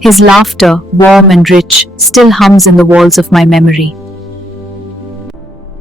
His laughter, warm and rich, still hums in the walls of my memory.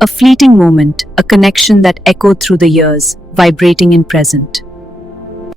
A fleeting moment, a connection that echoed through the years, vibrating in present.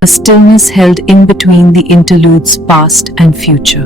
A stillness held in between the interludes past and future.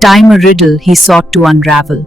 Time a riddle he sought to unravel.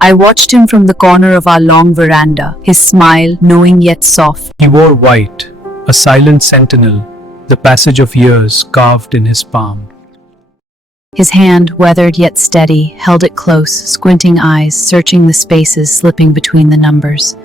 I watched him from the corner of our long veranda, his smile knowing yet soft. He wore white, a silent sentinel, the passage of years carved in his palm. His hand, weathered yet steady, held it close, squinting eyes searching the spaces slipping between the numbers.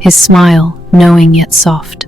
His smile, knowing yet soft.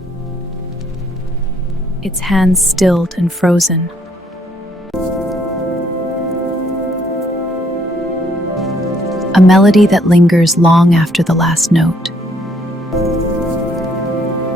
Its hands stilled and frozen. A melody that lingers long after the last note.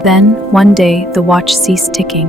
Then, one day, the watch ceased ticking,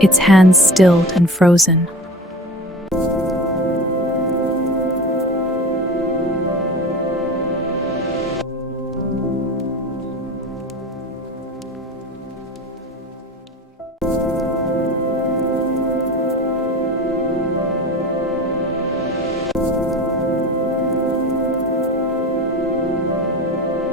its hands stilled and frozen.